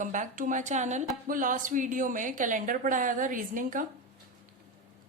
Welcome back to my channel. आपको last video में calendar पढ़ाया था रीजनिंग का।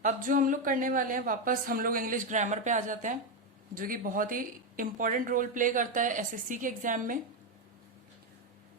अब जो हम लोग करने वाले हैं, वापस हम लोग इंग्लिश ग्रामर पे आ जाते हैं, जो कि बहुत ही इंपॉर्टेंट रोल प्ले करता है एसएससी के एग्जाम में।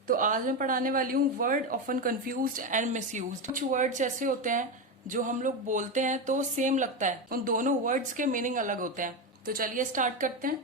तो आज मैं पढ़ाने वाली हूँ word often confused and misused. कुछ वर्ड्स ऐसे होते हैं जो हम लोग बोलते हैं तो सेम लगता है, उन दोनों वर्ड्स के मीनिंग अलग होते हैं। तो चलिए स्टार्ट करते हैं।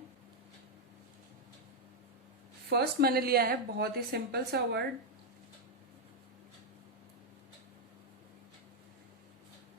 फर्स्ट मैंने लिया है बहुत ही सिंपल सा वर्ड,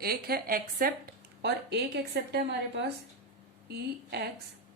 एक है एक्सेप्ट और एक एक्सेप्ट है हमारे पास EXCEPT।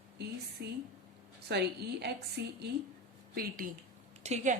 ठीक है,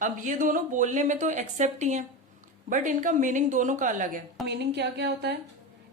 अब ये दोनों बोलने में तो एक्सेप्ट ही हैं, बट इनका मीनिंग दोनों का अलग है। मीनिंग क्या क्या होता है?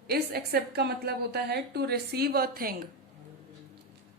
इस एक्सेप्ट का मतलब होता है टू रिसीव अ थिंग,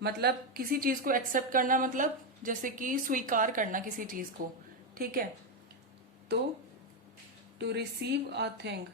मतलब किसी चीज को एक्सेप्ट करना, मतलब जैसे कि स्वीकार करना किसी चीज को। ठीक है, तो टू रिसीव अ थिंग।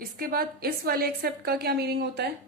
इसके बाद इस वाले एक्सेप्ट का क्या मीनिंग होता है?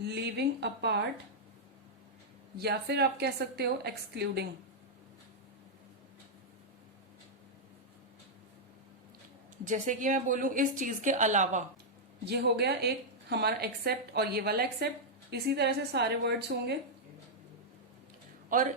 लीविंग अपार्ट, या फिर आप कह सकते हो एक्सक्लूडिंग। जैसे कि मैं बोलूं इस चीज के अलावा, ये हो गया एक हमारा एक्सेप्ट और ये वाला एक्सेप्ट। इसी तरह से सारे वर्ड्स होंगे। और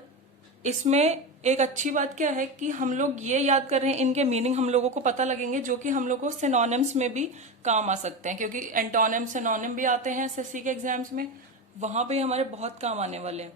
इसमें एक अच्छी बात क्या है कि हम लोग ये याद कर रहे हैं, इनके मीनिंग हम लोगों को पता लगेंगे, जो कि हम लोग को सिनोनिम्स में भी काम आ सकते हैं, क्योंकि एंटोनिम सिनोनिम भी आते हैं एसएससी के एग्जाम्स में, वहां पे हमारे बहुत काम आने वाले हैं।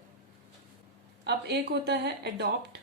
अब एक होता है एडॉप्ट,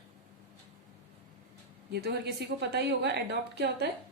ये तो हर किसी को पता ही होगा। एडॉप्ट क्या होता है?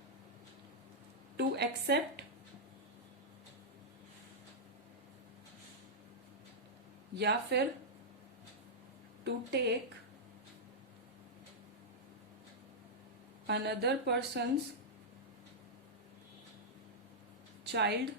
टू एक्सेप्ट या फिर to take another person's child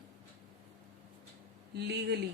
legally।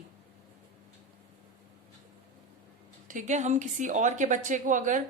ठीक है, हम किसी और के बच्चे को अगर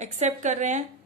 एक्सेप्ट कर रहे हैं,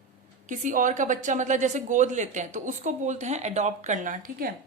किसी और का बच्चा मतलब जैसे गोद लेते हैं, तो उसको बोलते हैं अडॉप्ट करना। ठीक है,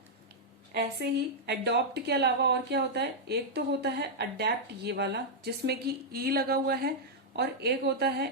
ऐसे ही अडॉप्ट के अलावा और क्या होता है? एक तो होता है अडेप्ट, ये वाला जिसमें कि ई लगा हुआ है, और एक होता है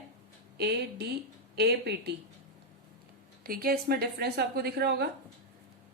ADAPT। ठीक है, इसमें डिफरेंस आपको दिख रहा होगा,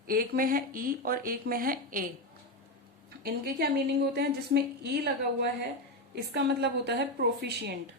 एक में है ई और एक में है ए। इनके क्या मीनिंग होते हैं? जिसमें ई लगा हुआ है इसका मतलब होता है प्रोफिशिएंट,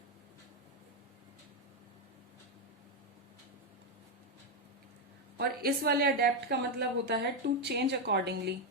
और इस वाले अडेप्ट का मतलब होता है to change accordingly.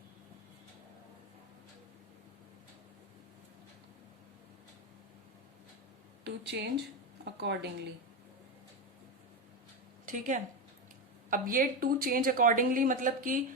To change accordingly. ठीक है, अब ये टू चेंज अकॉर्डिंगली मतलब कि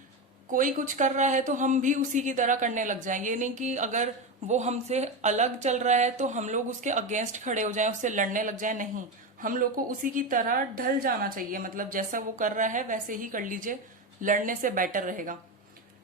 कोई कुछ कर रहा है तो हम भी उसी की तरह करने लग जाएं। ये नहीं कि अगर वो हमसे अलग चल रहा है तो हम लोग उसके अगेंस्ट खड़े हो जाएं, उससे लड़ने लग जाएं। नहीं, हम लोग को उसी की तरह ढल जाना चाहिए, मतलब जैसा वो कर रहा है वैसे ही कर लीजिए, लड़ने से बेटर रहेगा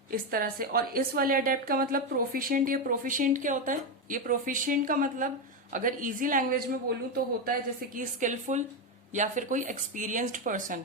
इस तरह से। और इस वाले अडेप्ट का मतलब प्रोफिशिएंट। ये प्रोफिशिएंट क्या होता है? ये प्रोफिशिएंट का मतलब अगर इजी लैंग्वेज में बोलूं तो होता है जैसे कि स्किलफुल या फिर कोई एक्सपीरियंस्ड पर्सन।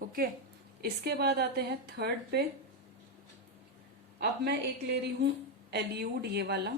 ओके, इसके बाद आते हैं थर्ड पे। अब मैं एक ले रही हूं एल्यूड, ये वाला,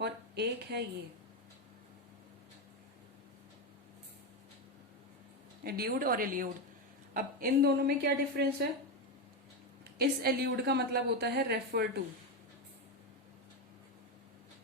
और एक है ये एल्यूड और एल्यूड। अब इन दोनों में क्या डिफरेंस है? इस एल्यूड का मतलब होता है रेफर टू,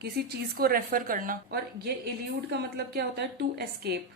किसी चीज को रेफर करना, और ये एल्यूड का मतलब क्या होता है? To escape.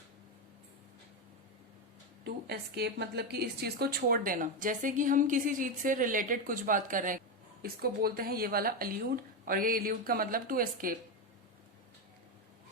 टू एस्केप मतलब कि इस चीज को छोड़ देना। जैसे कि हम किसी चीज से रिलेटेड कुछ बात कर रहे हैं, इसको बोलते हैं ये वाला एल्यूड, और ये एल्यूड का मतलब टू एस्केप।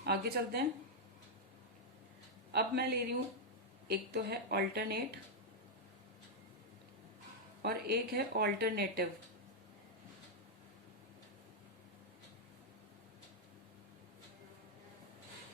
आगे चलते हैं। अब मैं ले रही हूं, एक तो है ऑल्टरनेट और एक है ऑल्टरनेटिव।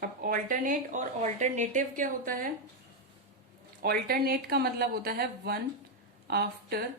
अब ऑल्टरनेट और ऑल्टरनेटिव क्या होता है? ऑल्टरनेट का मतलब होता है one after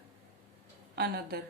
another.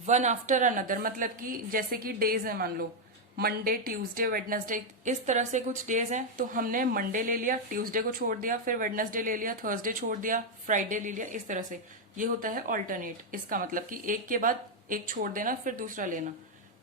One after another मतलब कि जैसे कि डेज है, मान लो मंडे, ट्यूसडे, वेडनेसडे, इस तरह से कुछ डेज हैं, तो हमने मंडे ले लिया, ट्यूसडे को छोड़ दिया, फिर वेडनेसडे ले लिया, थर्सडे छोड़ दिया, फ्राइडे ले लिया, इस तरह से। ये होता है ऑल्टरनेट। इसका मतलब कि एक के बाद एक छोड़ देना, फिर दूसरा लेना,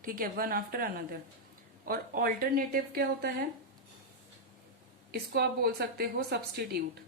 ठीक है, वन आफ्टर अनदर। और ऑल्टरनेटिव क्या होता है, इसको आप बोल सकते हो सब्स्टिट्यूट।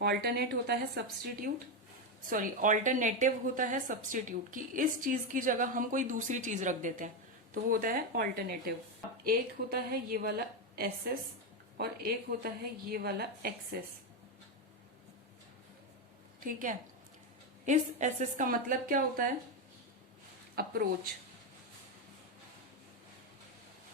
ऑल्टरनेट होता है सब्स्टिट्यूट, सॉरी ऑल्टरनेटिव होता है सब्स्टिट्यूट, कि इस चीज की जगह हम कोई दूसरी चीज रख देते हैं, तो वो होता है ऑल्टरनेटिव। अब एक होता है ये वाला एसएस और एक होता है ये वाला एक्सेस, ठीक है। इस एसएस का मतलब क्या होता है, अप्रोच,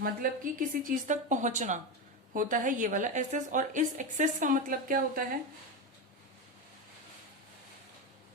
मतलब कि किसी चीज तक पहुंचना होता है ये वाला एसएस। और इस एक्सेस का मतलब क्या होता है,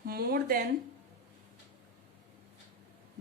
मोर देन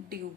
ड्यू,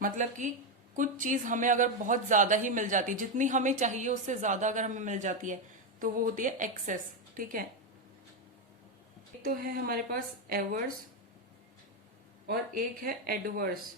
मतलब कि कुछ चीज हमें अगर बहुत ज्यादा ही मिल जाती है, जितनी हमें चाहिए उससे ज्यादा अगर हमें मिल जाती है, तो वो होती है एक्सेस, ठीक है। एक तो है हमारे पास एवर्स और एक है एडवर्स।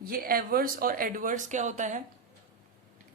ये एवर्स और एडवर्स क्या होता है,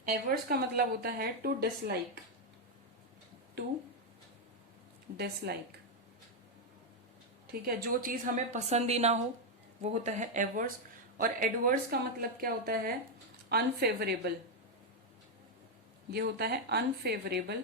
एवर्स का मतलब होता है टू डिसलाइक, टू डिसलाइक, ठीक है, जो चीज हमें पसंद ही ना हो वो होता है एवर्स। और एडवर्स का मतलब क्या होता है, अनफेवरेबल, ये होता है अनफेवरेबल,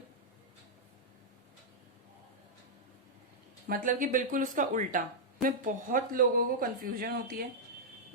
मतलब कि बिल्कुल उसका उल्टा। में बहुत लोगों को कंफ्यूजन होती है।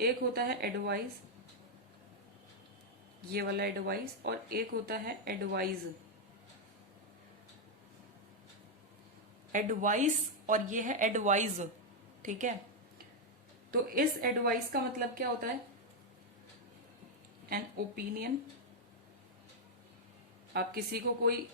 एक होता है एडवाइस, ये वाला एडवाइस, और एक होता है एडवाइज, एडवाइस और ये है एडवाइज, ठीक है। तो इस एडवाइस का मतलब क्या होता है, एन ओपिनियन। आप किसी को कोई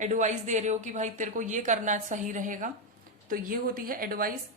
एडवाइस दे रहे हो कि भाई तेरे को ये करना सही रहेगा, तो ये होती है एडवाइस।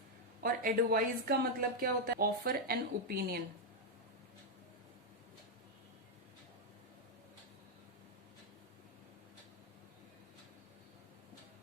और एडवाइस का मतलब क्या होता है, ऑफर एन ओपिनियन।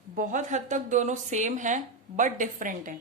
बहुत हद तक दोनों सेम है बट डिफरेंट है।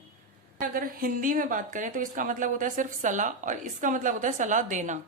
अगर हिंदी में बात करें तो इसका मतलब होता है सिर्फ सलाह, और इसका मतलब होता है सलाह देना,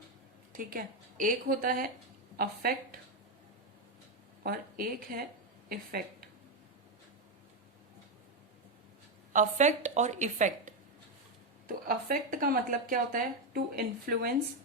ठीक है। एक होता है अफेक्ट और एक है इफेक्ट। अफेक्ट और इफेक्ट, तो अफेक्ट का मतलब क्या होता है, टू इन्फ्लुएंस,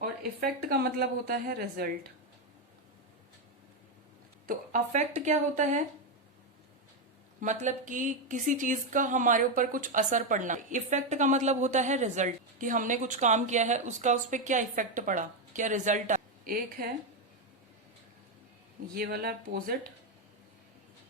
और इफेक्ट का मतलब होता है रिजल्ट। तो अफेक्ट क्या होता है, मतलब कि किसी चीज का हमारे ऊपर कुछ असर पड़ना। इफेक्ट का मतलब होता है रिजल्ट, कि हमने कुछ काम किया है उसका उस पर क्या इफेक्ट पड़ा, क्या रिजल्ट आया। एक है ये वाला अपोजिट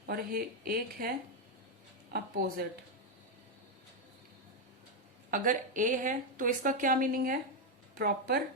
और एक है अपोजिट। अगर ए है तो इसका क्या मीनिंग है, प्रॉपर।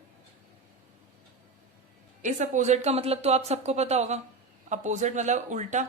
इस अपोजिट का मतलब तो आप सबको पता होगा, अपोजिट मतलब उल्टा।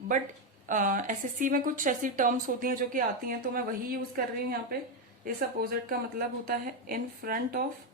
बट एसएससी में कुछ ऐसी टर्म्स होती हैं जो कि आती हैं, तो मैं वही यूज कर रही हूँ यहाँ पे। इस अपोजिट का मतलब होता है इन फ्रंट ऑफ,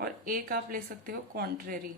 और एक आप ले सकते हो कॉन्ट्रेरी।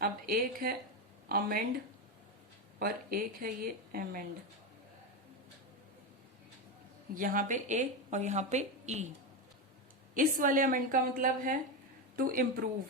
अब एक है अमेंड और एक है ये एमेंड, यहां पे ए और यहां पे ई। इस वाले अमेंड का मतलब है टू इम्प्रूव,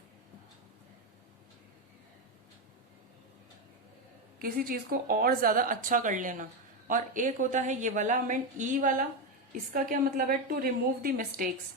किसी चीज को और ज्यादा अच्छा कर लेना। और एक होता है ये वाला अमेंड, ई वाला, इसका क्या मतलब है, to remove the mistakes,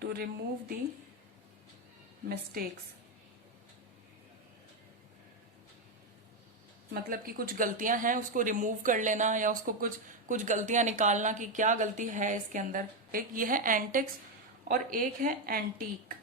to remove the mistakes, मतलब कि कुछ गलतियां हैं उसको रिमूव कर लेना, या उसको कुछ कुछ गलतियां निकालना कि क्या गलती है इसके अंदर। एक ये है एंटिक्स और एक है एंटीक।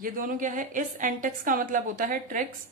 ये दोनों क्या है, इस एंटिक्स का मतलब होता है ट्रिक्स,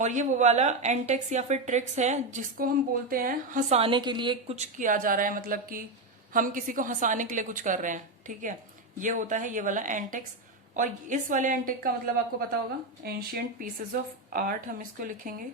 और ये वो वाला एंटिक्स या फिर ट्रिक्स है जिसको हम बोलते हैं हंसाने के लिए कुछ किया जा रहा है, मतलब कि हम किसी को हंसाने के लिए कुछ कर रहे हैं, ठीक है। ये होता है ये वाला एंटेक्स। और इस वाले एंटेक का मतलब आपको पता होगा, एंशियंट पीसेस ऑफ आर्ट, हम इसको लिखेंगे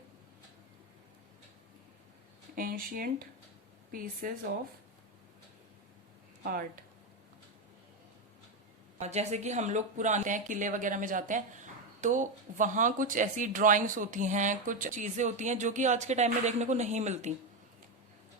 एंशियंट पीसेस ऑफ आर्ट। जैसे कि हम लोग पुराने हैं, किले वगैरह में जाते हैं तो वहां कुछ ऐसी ड्राइंग्स होती हैं, कुछ चीजें होती हैं जो कि आज के टाइम में देखने को नहीं मिलती।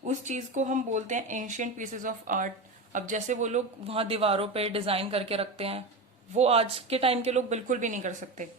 उस चीज को हम बोलते हैं एंशियंट पीसेस ऑफ आर्ट। अब जैसे वो लोग वहां दीवारों पे डिजाइन करके रखते हैं, वो आज के टाइम के लोग बिल्कुल भी नहीं कर सकते।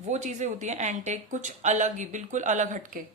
वो चीजें होती हैं एंटेक, कुछ अलग ही, बिल्कुल अलग हटके।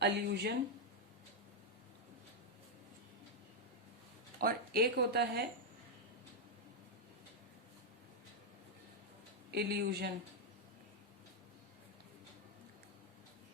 अल्यूजन, और एक होता है इल्यूजन।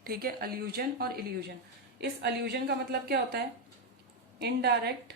ठीक है, अल्यूजन और इल्यूजन। इस अल्यूजन का मतलब क्या होता है? Indirect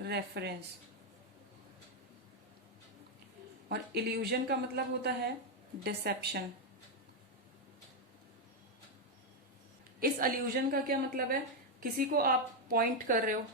reference. और इल्यूजन का मतलब होता है डिसेप्शन। इस अल्यूजन का क्या मतलब है? किसी को आप पॉइंट कर रहे हो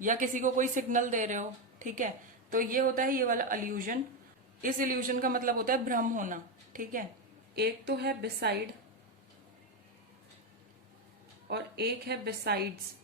या किसी को कोई सिग्नल दे रहे हो, ठीक है, तो ये होता है ये वाला अल्यूजन। इस इल्यूजन का मतलब होता है भ्रम होना। ठीक है, एक तो है बिसाइड और एक है बिसाइड्स।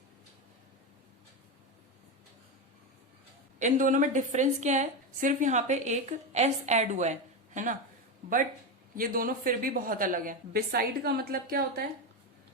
इन दोनों में डिफरेंस क्या है? सिर्फ यहाँ पे एक एस ऐड हुआ है ना, बट ये दोनों फिर भी बहुत अलग है। बिसाइड का मतलब क्या होता है?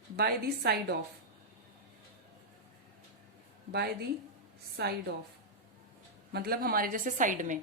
By the side of, by the side of, मतलब हमारे जैसे साइड में।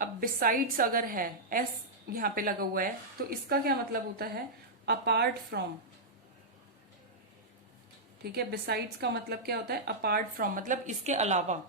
अब बिसाइड्स अगर है, एस यहाँ पे लगा हुआ है, तो इसका क्या मतलब होता है? Apart from. ठीक है, बिसाइड्स का मतलब क्या होता है? अपार्ट फ्रॉम, मतलब इसके अलावा।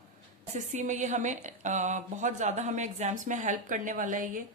एसएससी में ये हमें बहुत ज्यादा हमें एग्जाम्स में हेल्प करने वाला है ये।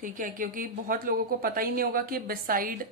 ठीक है, क्योंकि बहुत लोगों को पता ही नहीं होगा कि बिसाइड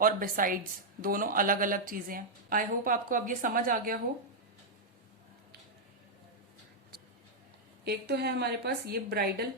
और बिसाइड्स दोनों अलग अलग चीजें हैं। आई होप आपको अब ये समझ आ गया हो। एक तो है हमारे पास ये ब्राइडल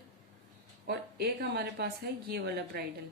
और एक हमारे पास है ये वाला ब्राइडल।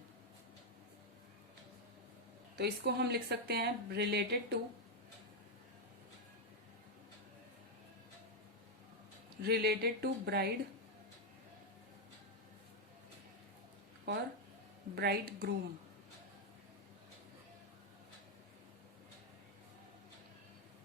तो इसको हम लिख सकते हैं रिलेटेड टू ब्राइड और ब्राइड ग्रूम।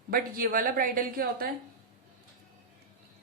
बट ये वाला ब्राइडल क्या होता है?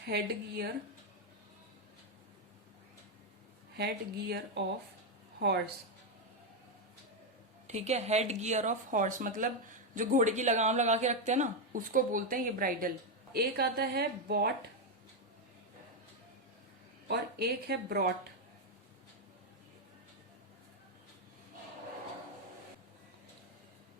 Head gear of horse. ठीक है, हेड गियर ऑफ हॉर्स मतलब जो घोड़े की लगाम लगा के रखते हैं ना, उसको बोलते हैं ये ब्राइडल। एक आता है बॉट और एक है ब्रॉट।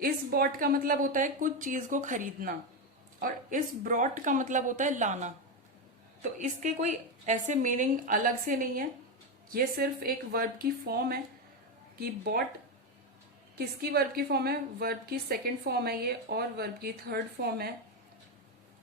इस बॉट का मतलब होता है कुछ चीज को खरीदना और इस ब्रॉट का मतलब होता है लाना। तो इसके कोई ऐसे मीनिंग अलग से नहीं है, ये सिर्फ एक वर्ब की फॉर्म है कि बॉट किसकी वर्ब की फॉर्म है? वर्ब की सेकंड फॉर्म है ये, और वर्ब की थर्ड फॉर्म है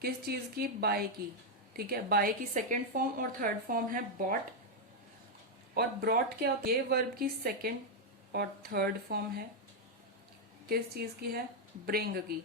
किस चीज की? बाय की। ठीक है, बाय की सेकंड फॉर्म और थर्ड फॉर्म है बॉट। और ब्रॉट क्या होता है? ये वर्ब की सेकंड और थर्ड फॉर्म है किस चीज की है? ब्रिंग की।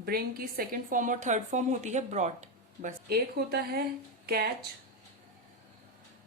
ब्रिंग की सेकंड फॉर्म और थर्ड फॉर्म होती है ब्रॉट। बस। एक होता है कैच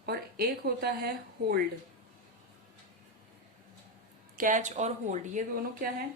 और एक होता है होल्ड। कैच और होल्ड ये दोनों क्या है?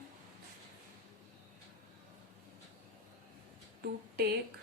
To take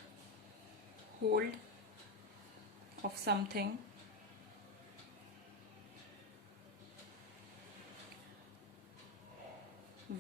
hold of something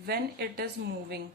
when it is moving।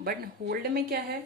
But hold में क्या है?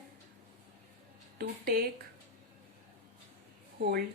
To take hold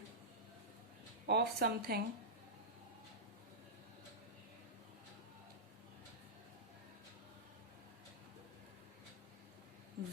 of something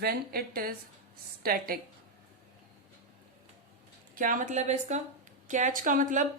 when it is static। क्या मतलब है इसका? कैच का मतलब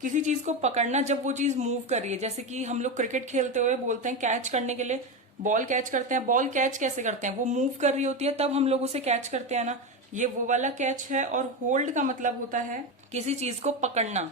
किसी चीज को पकड़ना जब वो चीज मूव कर रही है। जैसे कि हम लोग क्रिकेट खेलते हुए बोलते हैं कैच करने के लिए बॉल कैच करते हैं। बॉल कैच कैसे करते हैं? वो मूव कर रही होती है तब हम लोग उसे कैच करते हैं ना, ये वो वाला कैच है। और होल्ड का मतलब होता है किसी चीज को पकड़ना।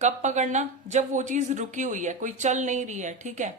कब पकड़ना? जब वो चीज रुकी हुई है, कोई चल नहीं रही है। ठीक है,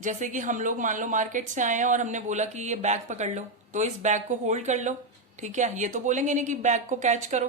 जैसे कि हम लोग मान लो मार्केट से आए हैं और हमने बोला कि ये बैग पकड़ लो, तो इस बैग को होल्ड कर लो, ठीक है। ये तो बोलेंगे नहीं कि बैग को कैच करो,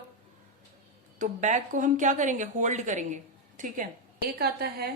तो बैग को हम क्या करेंगे, होल्ड करेंगे, ठीक है। एक आता है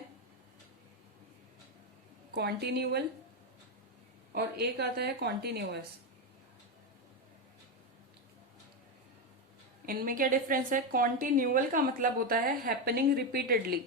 कॉन्टिन्यूअल और एक आता है कॉन्टिन्यूअस। इनमें क्या डिफरेंस है? कॉन्टिन्यूअल का मतलब होता है हैपनिंग रिपीटेडली,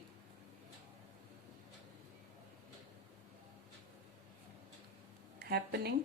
हैपनिंग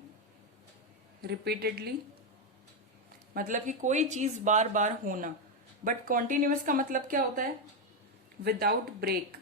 रिपीटेडली मतलब कि कोई चीज बार बार होना। बट कॉन्टिन्यूअस का मतलब क्या होता है? Without break.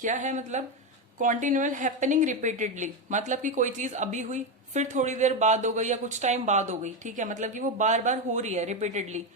क्या है मतलब? कॉन्टिन्यूअल हैपनिंग रिपीटेडली मतलब कि कोई चीज अभी हुई, फिर थोड़ी देर बाद हो गई या कुछ टाइम बाद हो गई, ठीक है, मतलब कि वो बार बार हो रही है रिपीटेडली।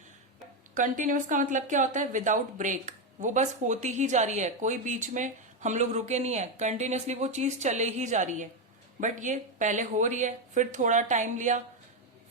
कंटिन्यूअस का मतलब क्या होता है? विदाउट ब्रेक, वो बस होती ही जा रही है, कोई बीच में हम लोग रुके नहीं है, कंटिन्यूअसली वो चीज चले ही जा रही है। बट ये पहले हो रही है, फिर थोड़ा टाइम लिया,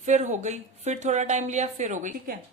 फिर हो गई, फिर थोड़ा टाइम लिया, फिर हो गई, ठीक है।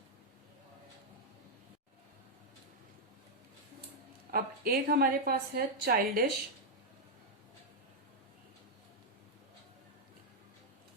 अब एक हमारे पास है चाइल्डिश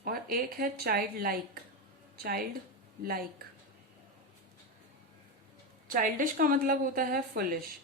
और एक है child like. Child like, childish का मतलब होता है फुलिश,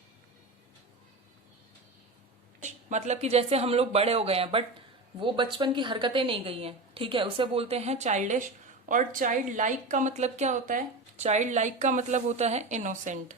मतलब कि जैसे हम लोग बड़े हो गए हैं बट वो बचपन की हरकतें नहीं गई हैं, ठीक है, उसे बोलते हैं चाइल्डिश। और चाइल्ड लाइक का मतलब क्या होता है? चाइल्ड लाइक का मतलब होता है इनोसेंट,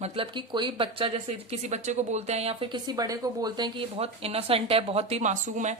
मतलब कि कोई बच्चा, जैसे किसी बच्चे को बोलते हैं या फिर किसी बड़े को बोलते हैं कि ये बहुत इनोसेंट है, बहुत ही मासूम है,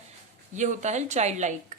ये होता है चाइल्ड लाइक।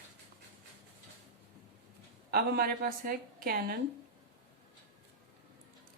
अब हमारे पास है कैनन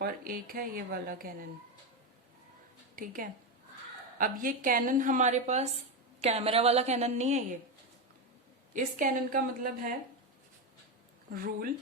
और एक है ये वाला कैनन, ठीक है। अब ये कैनन हमारे पास कैमरा वाला कैनन नहीं है ये। इस कैनन का मतलब है रूल,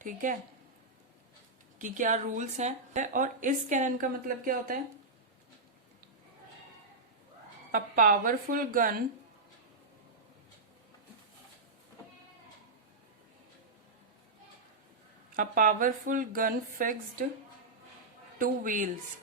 ठीक है, कि क्या रूल्स हैं। और इस कैनन का मतलब क्या होता है? A powerful gun a powerful gun fixed to wheels,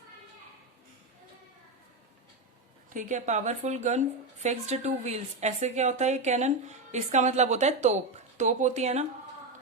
ठीक है, powerful gun fixed two wheels. ऐसे क्या होता है ये कैनन? इसका मतलब होता है तोप, तोप होती है ना,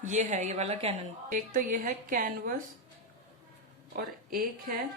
ये है ये वाला कैनन। एक तो ये है कैनवस और एक है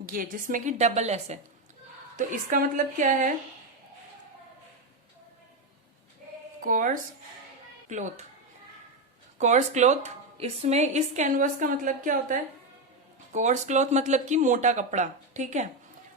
ये जिसमें कि डबल एस है। तो इसका मतलब क्या है? Course cloth, course cloth. इसमें इस कैनवस का मतलब क्या होता है? कोर्स क्लॉथ मतलब कि मोटा कपड़ा, ठीक है।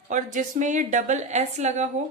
और जिसमें ये डबल एस लगा हो,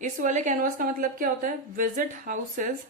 इस वाले कैनवास का मतलब क्या होता है? Visit houses,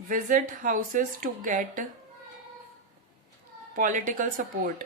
visit houses to get political support,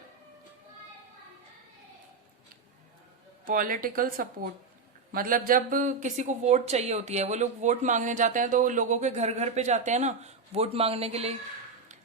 political support मतलब जब किसी को वोट चाहिए होती है, वो लोग वोट मांगने जाते हैं तो लोगों के घर घर पे जाते हैं ना वोट मांगने के लिए,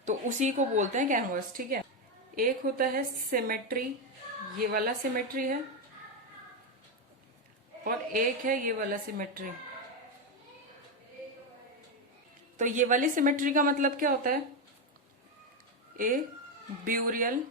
तो उसी को बोलते हैं कैनवास, ठीक है। एक होता है सिमेट्री, ये वाला सिमेट्री है, और एक है ये वाला सिमेट्री। तो ये वाली सिमेट्री का मतलब क्या होता है? ए ब्यूरियल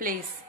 प्लेस,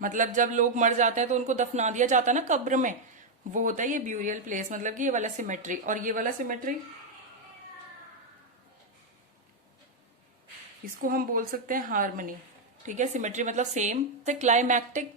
मतलब जब लोग मर जाते हैं तो उनको दफना दिया जाता है ना कब्र में, वो होता है ये ब्यूरियल प्लेस, मतलब कि ये वाला सिमेट्री। और ये वाला सिमेट्री, इसको हम बोल सकते हैं हार्मनी, ठीक है। सिमेट्री मतलब सेम। क्लाइमैक्टिक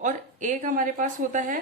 और एक हमारे पास होता है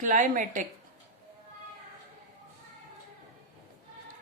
क्लाइमेटिक।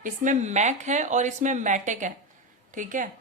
इसमें मैक है और इसमें मैटिक है, ठीक है।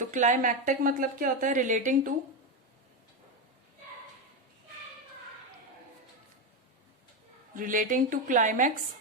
तो क्लाइमैक्टिक मतलब क्या होता है? Relating to, relating to climax,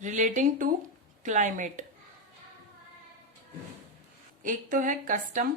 relating to climate. एक तो है कस्टम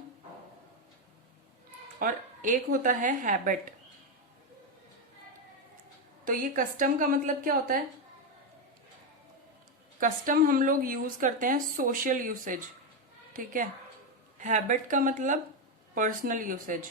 और एक होता है हैबिट। तो ये कस्टम का मतलब क्या होता है? कस्टम हम लोग यूज करते हैं सोशल यूसेज, ठीक है। हैबिट का मतलब पर्सनल यूसेज।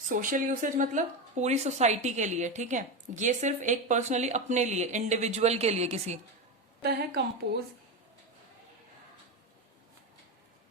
सोशल यूसेज मतलब पूरी सोसाइटी के लिए, ठीक है। ये सिर्फ एक पर्सनली अपने लिए, इंडिविजुअल के लिए किसी। होता है कंपोज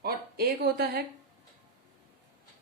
और एक होता है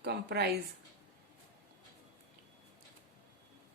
कंप्राइज।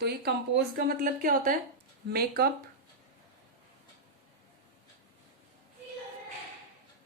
तो ये कंपोज का मतलब क्या होता है?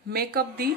Makeup the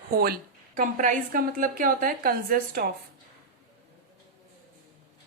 whole. कंप्राइज का मतलब क्या होता है? कंसिस्ट ऑफ,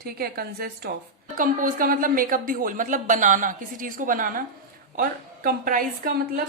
ठीक है, कंसिस्ट ऑफ। कंपोज का मतलब मेकअप दी होल, मतलब बनाना, किसी चीज को बनाना। और कंप्राइज का मतलब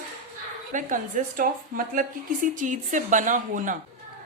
कंसिस्ट ऑफ, मतलब कि किसी चीज से बना होना।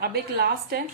अब एक लास्ट है,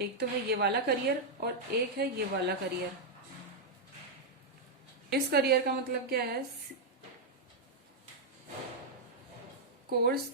एक तो है ये वाला करियर और एक है ये वाला करियर। इस करियर का मतलब क्या है? Course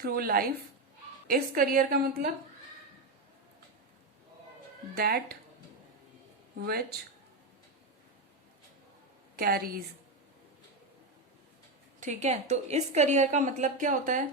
through life. इस करियर का मतलब दैट विच कैरीज, ठीक है। तो इस करियर का मतलब क्या होता है?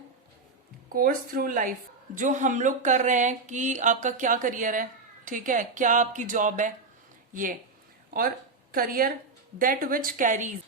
कोर्स थ्रू लाइफ, जो हम लोग कर रहे हैं कि आपका क्या करियर है, ठीक है, क्या आपकी जॉब है ये। और करियर दैट विच कैरीज,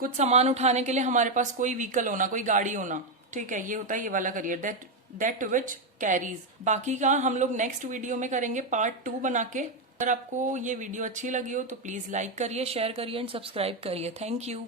कुछ सामान उठाने के लिए हमारे पास कोई व्हीकल होना, कोई गाड़ी होना, ठीक है, ये होता है ये वाला करियर, दैट विच कैरीज। बाकी का हम लोग नेक्स्ट वीडियो में करेंगे पार्ट 2 बना के। अगर आपको ये वीडियो अच्छी लगी हो तो प्लीज लाइक करिए, शेयर करिए एंड सब्सक्राइब करिए। Thank you.